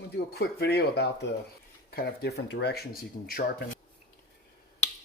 I'm going to do a quick video about the kind of different directions you can sharpen.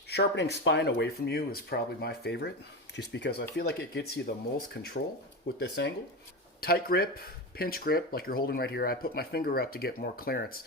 Sharpening spine away from you is probably my favorite, just because I feel like it gets you the most control with this angle. Tight grip, pinch grip, like you're holding right here. I put my finger up to get more clearance.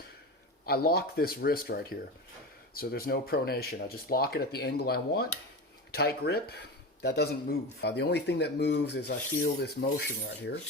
I lock this wrist right here, so there's no pronation. I just lock it at the angle I want. Tight grip, that doesn't move. The only thing that moves is I feel this motion right here.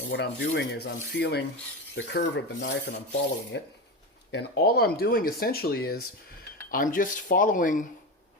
And what I'm doing is I'm feeling the curve of the knife and I'm following it. And all I'm doing essentially is I'm just following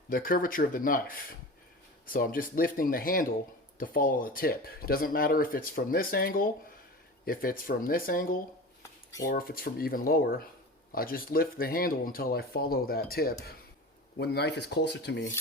the curvature of the knife. So I'm just lifting the handle to follow the tip. It doesn't matter if it's from this angle, if it's from this angle, or if it's from even lower. I just lift the handle until I follow that tip. When the knife is closer to me,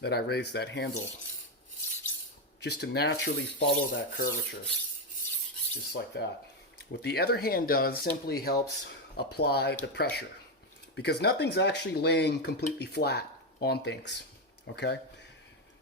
that I raise that handle, just to naturally follow that curvature, just like that. What the other hand does simply helps apply the pressure, because nothing's actually laying completely flat on things, okay?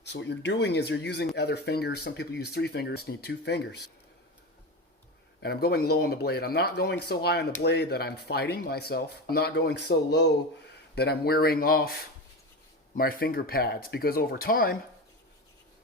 So what you're doing is you're using other fingers. Some people use 3 fingers, need 2 fingers. And I'm going low on the blade. I'm not going so high on the blade that I'm fighting myself. I'm not going so low that I'm wearing off my finger pads, because over time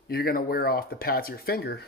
you're going to wear off the pads of your finger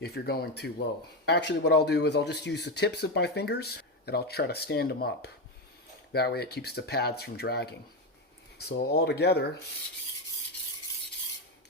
if you're going too low. Actually, what I'll do is I'll just use the tips of my fingers and I'll try to stand them up. That way it keeps the pads from dragging. So all together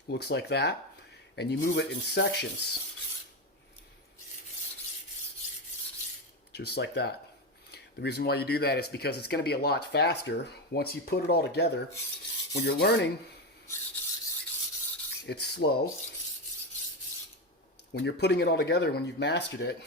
looks like that, and you move it in sections just like that. The reason why you do that is because it's going to be a lot faster once you put it all together. When you're learning, it's slow. When you're putting it all together, when you've mastered it,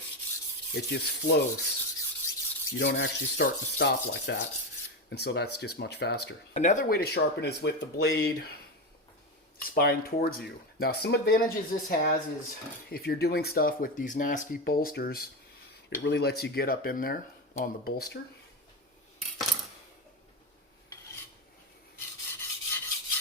it just flows. You don't actually start and stop like that. And so that's just much faster. Another way to sharpen is with the blade spine towards you. Now, some advantages this has is if you're doing stuff with these nasty bolsters, it really lets you get up in there on the bolster.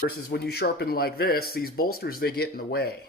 Versus when you sharpen like this, these bolsters, they get in the way.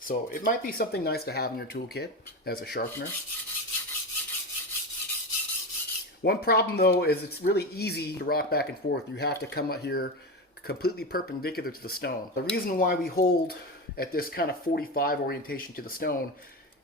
So it might be something nice to have in your toolkit as a sharpener. One problem though is it's really easy to rock back and forth. You have to come out here completely perpendicular to the stone. The reason why we hold at this kind of 45 orientation to the stone,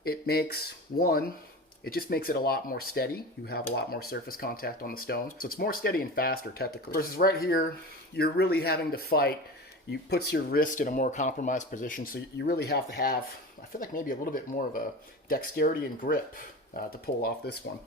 it makes, one, it just makes it a lot more steady. You have a lot more surface contact on the stone. So it's more steady and faster technically. Versus right here, you're really having to fight. It puts your wrist in a more compromised position. So you really have to have, I feel like maybe a little bit more of a dexterity and grip to pull off this one.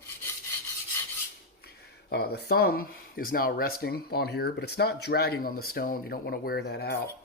The thumb is now resting on here, but it's not dragging on the stone. You don't want to wear that out.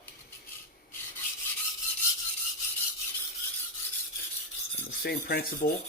And the same principle.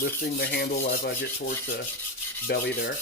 Lifting the handle as I get towards the belly there.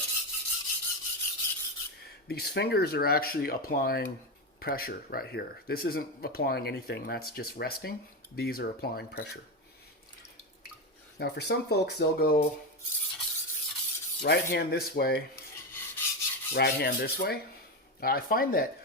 These fingers are actually applying pressure right here. This isn't applying anything, that's just resting. These are applying pressure. Now for some folks, they'll go right hand this way, right hand this way. I find that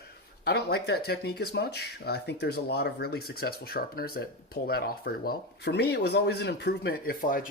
I don't like that technique as much. I think there's a lot of really successful sharpeners that pull that off very well. For me, it was always an improvement if I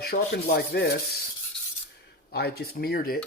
sharpened like this, I just mirrored it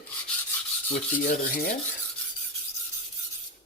with the other hand.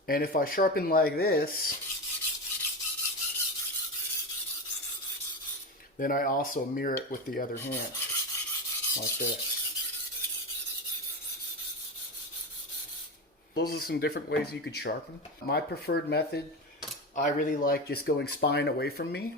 And if I sharpen like this, then I also mirror it with the other hand, like this. Those are some different ways you could sharpen. My preferred method, I really like just going spine away from me.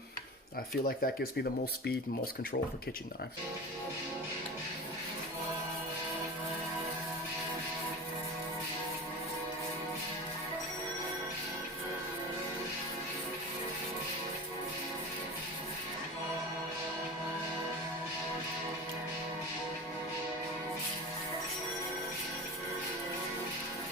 I feel like that gives me the most speed and most control for kitchen knives.